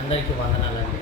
అందరికీ వందనాలండి.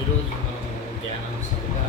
ఈరోజు మనం ధ్యానాంశంగా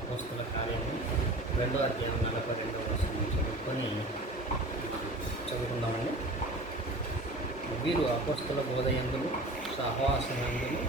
అపోస్తల కార్యము 2వ అధ్యాయం 42వ వచనం చదువుకుందామండి. వీరు అపోస్తల బోధయందును సహవాసమందును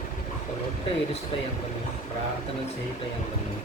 రొట్టె ఇరుస్తయందును ప్రార్థన చేయుటయందును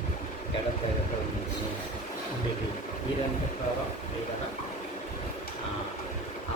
ఎడతెగక ఉండేది. వీరంటే కదా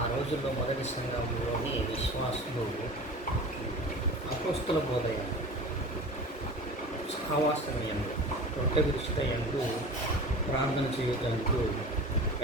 ఆ రోజుల్లో మొదటి సంఘంలోని విశ్వాసులు అపోస్తల బోధయందు సహవాసమయందు రొట్టె విరుచుటయందు ప్రార్థన చేయుటందుకు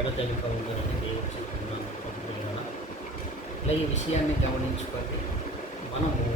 ఎడతెగక ఉందని దేవుడు చెప్తున్నాను. ఇలా ఈ విషయాన్ని గమనించుకోండి. మనము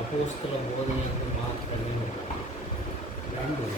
అపోస్తల బోధయందు మాత్రమే ఉన్నాము. రెండు,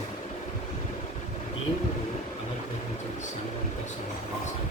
దేవుడు అనుగ్రహించిన సంఘంతో సహవాసం.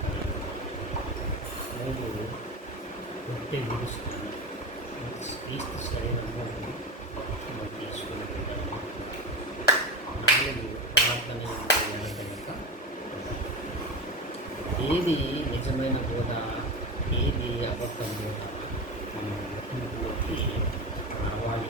మూడు, రొట్టె విరుస్తుంది. క్రీస్తు శరీరము మనం తీసుకుని పెట్టాము. నాలుగు, ప్రార్థన కనుక ఏది నిజమైన బోధ, ఏది అబద్ధం బోధ మనం గుర్తింపులోకి రావాలి.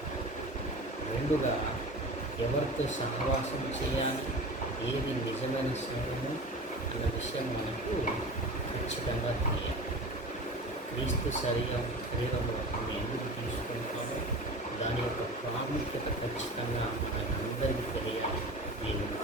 రెండుగా, ఎవరితో సహవాసం చేయాలి, ఏది నిజమైన సంఘము అన్న విషయం మనకు ఖచ్చితంగా తెలియాలి. క్రీస్తు శరీరంలో మనం ఎందుకు తీసుకుంటామో దాని యొక్క ప్రాముఖ్యత ఖచ్చితంగా మనందరికీ తెలియాలి. దేవుని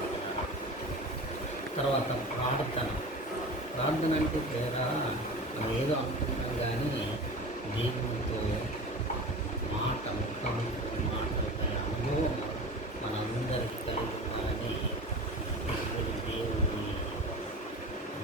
తర్వాత ప్రార్థన అంటే వేరే మనం ఏదో అనుకుంటాం, కానీ దేవునితో ముఖాముఖి మాటలపై అనుభవం మనందరికీ కలిగి ఉండాలని దేవుని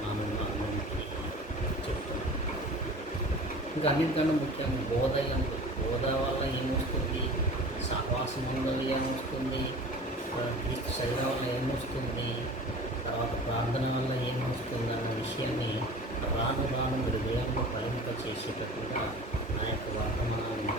నామముకి చెప్తున్నాం. ఇంకా అన్నిటికన్నా ముఖ్యంగా బోధ వల్ల ఏమొస్తుంది, సహవాసం వల్ల ఏమొస్తుంది, క్రీస్తు శరీరం వల్ల ఏమొస్తుంది, తర్వాత ప్రార్థన వల్ల ఏమొస్తుంది అన్న విషయాన్ని రాను హృదయంలో ఫలింప చేసేటట్టుగా నా యొక్క వర్తమానాన్ని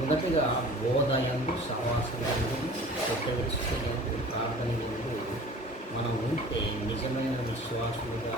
మొదటిగా బోధ యందు, సహవాసం యందు, ప్రత్యేకందు, ప్రార్థన యందు మనం ఉంటే నిజమైన విశ్వాసులుగా,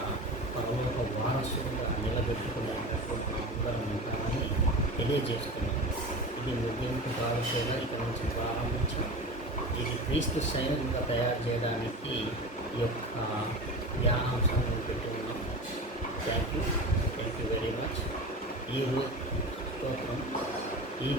పరలోక వారసులుగా నిలబెట్టుకునేటట్టు మనం అందరం ఉంటామని తెలియజేస్తున్నాం. ఇది ముగింపు కావాల్సేలా ఇక్కడ నుంచి ప్రారంభించాం. ఇది క్రీస్తు సైనికులుగా తయారు చేయడానికి ఈ యొక్క ధ్యానాంశాన్ని పెట్టి ఉన్నాం. Thank you very much. ఈ స్తోత్రం, ఈ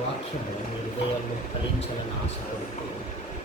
వాక్యము మీ హృదయాల్లో ఫలించాలని ఆశపడుతూ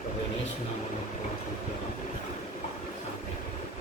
ప్రభువైన యేసు నామములో కోరుకుంటున్నాను.